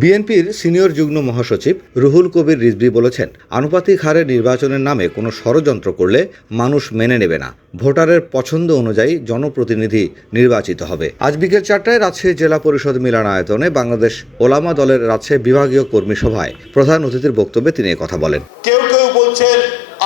বিএনপির সিনিয়র যুগ্ম মহাসচিব রুহুল কবির রিজভী বলেছেন, আনুপাতিক হারে নির্বাচনের নামে কোনো ষড়যন্ত্র করলে মানুষ মেনে নেবে না। ভোটারের পছন্দ অনুযায়ী জনপ্রতিনিধি নির্বাচিত হবে। আজ বিকেল 4টায় রাজশাহী জেলা পরিষদ মিলনায়তনে বাংলাদেশ ওলামা দলের রাজশাহী বিভাগীয় কর্মী সভায় প্রধান অতিথির বক্তব্যে তিনি কথা বলেন। কেউ কেউ বলছেন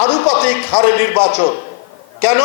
আনুপাতিক হারে নির্বাচন। কেন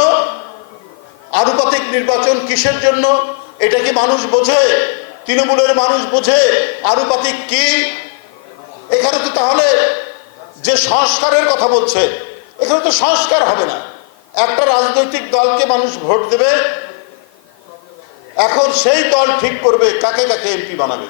আনুপাতিক নির্বাচন? কিসের জন্য? এটা কি মানুষ বোঝে? তৃণমূলের মানুষ বোঝে আনুপাতিক কি? এখানে তো তাহলে যে সংস্কারের কথা বলছে, এখানে তো সংস্কার হবে না। একটা রাজনৈতিক দলকে মানুষ ভোট দেবে, এখন সেই দল ঠিক করবে কাকে কাকে এমপি বানাবে।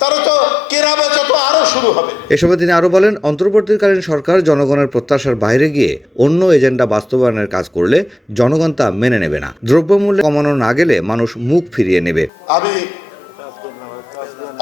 তারা তো কেনা বেচা তো আরো শুরু হবে। এ সময় তিনি আরো বলেন, অন্তর্বর্তীকালীন সরকার জনগণের প্রত্যাশার বাইরে গিয়ে অন্য এজেন্ডা বাস্তবায়নের কাজ করলে জনগণ তা মেনে নেবে না। দ্রব্যমূল্য কমানো না গেলে মানুষ মুখ ফিরিয়ে নেবে। আমি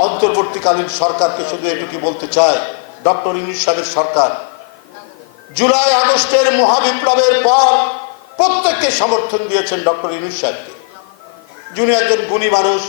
অন্তর্বর্তীকালীন সরকারকে শুধু এটুকু বলতে চাই, ডক্টর ইউনূস সাহেবের সরকার জুলাই আগস্টের মহাবিপ্লবের পর প্রত্যেককে সমর্থন দিয়েছেন ডক্টর ইউনূস সাহেবকে। যিনি একজন গুণী মানুষ,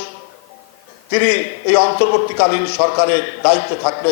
তিনি এই অন্তর্বর্তীকালীন সরকারের দায়িত্বে থাকলে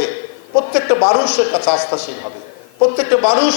প্রত্যেকটা মানুষের কাছে আস্থাশীল হবে, প্রত্যেকটা মানুষ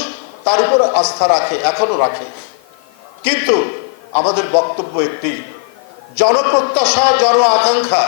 তার উপর আস্থা রাখে, এখনো রাখে। কিন্তু আমাদের বক্তব্য একটি, জনপ্রত্যাশা জন আকাঙ্ক্ষা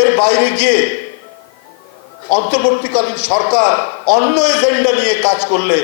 এর বাইরে গিয়ে অন্তর্বর্তীকালীন সরকার অন্য এজেন্ডা নিয়ে কাজ করলে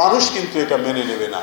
মানুষ কিন্তু এটা মেনে নেবে না।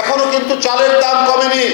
এখনো কিন্তু চালের দাম কমেনি,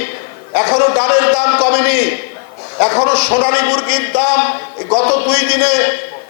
এখনো ডালের দাম কমেনি, এখনো সোনালী মুরগির দাম গত 2 দিনে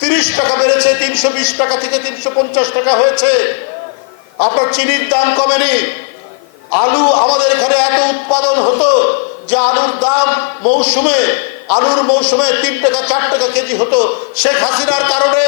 30 টাকা বেড়েছে, 320 টাকা থেকে 350 টাকা হয়েছে। আপনার চিনির দাম কমেনি। আলু আমাদের এখানে এত উৎপাদন হতো যে আলুর দাম আলুর মৌসুমে 3 টাকা 4 টাকা কেজি হতো। শেখ হাসিনার কারণে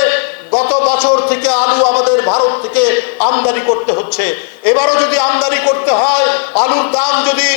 গত বছর থেকে আলু আমাদের ভারত থেকে আমদানি করতে হচ্ছে। এবারও যদি আমদানি করতে হয়, আলুর দাম যদি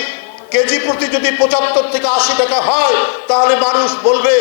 কেজি প্রতি যদি 75 থেকে 80 টাকা হয়, তাহলে মানুষ বলবে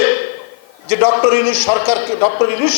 যে ডক্টর ইউনূস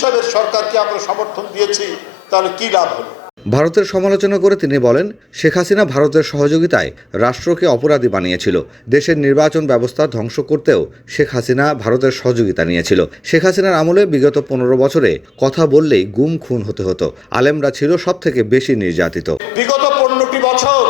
সাহেবের সরকারকে আমরা সমর্থন দিয়েছি, তাহলে কি লাভ হলো? ভারতের সমালোচনা করে তিনি বলেন, শেখ হাসিনা ভারতের সহযোগিতায় রাষ্ট্রকে অপরাধী বানিয়েছিল। দেশের নির্বাচন ব্যবস্থা ধ্বংস করতেও শেখ হাসিনা ভারতের সহযোগিতা নিয়েছিল। শেখ হাসিনার আমলে বিগত 15 বছরে কথা বললেই গুম খুন হতে হতো। আলেমরা ছিল সব থেকে বেশি নির্যাতিত। বিগত 15টি বছর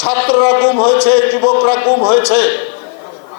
ছাত্ররা গুম হয়েছে, যুবকরা গুম হয়েছে।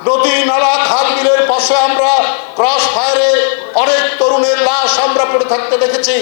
নদী নালা খাল বিলের পাশে আমরা ক্রস ফায়ারে অনেক তরুণের লাশ আমরা পড়ে থাকতে দেখেছি।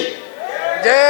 যে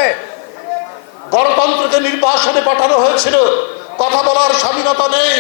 গণতন্ত্রকে নির্বাসনে পাঠানো হয়েছিল, কথা বলার স্বাধীনতা নেই।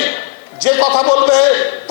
যে কথা বলবে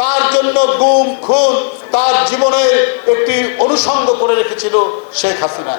তার জন্য গুম খুন তার জীবনের একটি অনুষঙ্গ করে রেখেছিল শেখ হাসিনা।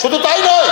শুধু তাই নয়,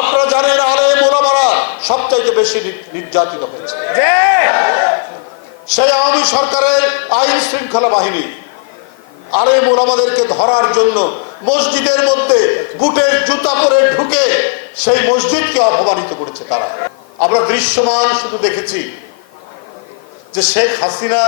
আপনারা জানেন আলেম ওলামারা সবচাইতে বেশি নির্যাতিত হয়েছে। সেই আওয়ামী সরকারের আইন শৃঙ্খলা বাহিনী আলেম ওলামাদেরকে ধরার জন্য মসজিদের মধ্যে বুটের জুতা পরে ঢুকে সেই মসজিদকে অপমানিত করেছে তারা। আমরা দৃশ্যমান শুধু দেখেছি যে শেখ হাসিনা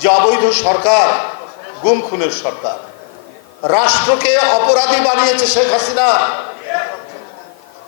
যে অবৈধ সরকার, গুম খুনের সরকার, রাষ্ট্রকে অপরাধী বানিয়েছে শেখ হাসিনা।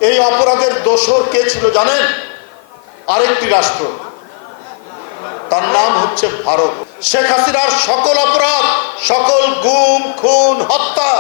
এই অপরাধের দোষর কে ছিল জানেন? আরেকটি রাষ্ট্র, তার নাম হচ্ছে ভারত। শেখ হাসিনার সকল অপরাধ, সকল গুম খুন হত্যা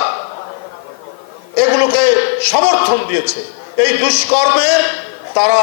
এগুলোকে সমর্থন দিয়েছে। এই দুষ্কর্মের তারা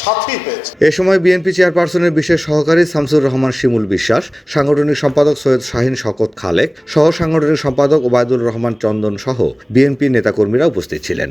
সাথী হয়েছে। এ সময় বিএনপি চেয়ারপারসনের বিশেষ সহকারী শামসুর রহমান শিমুল বিশ্বাস, সাংগঠনিক সম্পাদক সৈয়দ শাহিন শকত খালেক, সহ সাংগঠনিক সম্পাদক ওবায়দুর রহমান চন্দন সহ বিএনপি নেতাকর্মীরা উপস্থিত ছিলেন।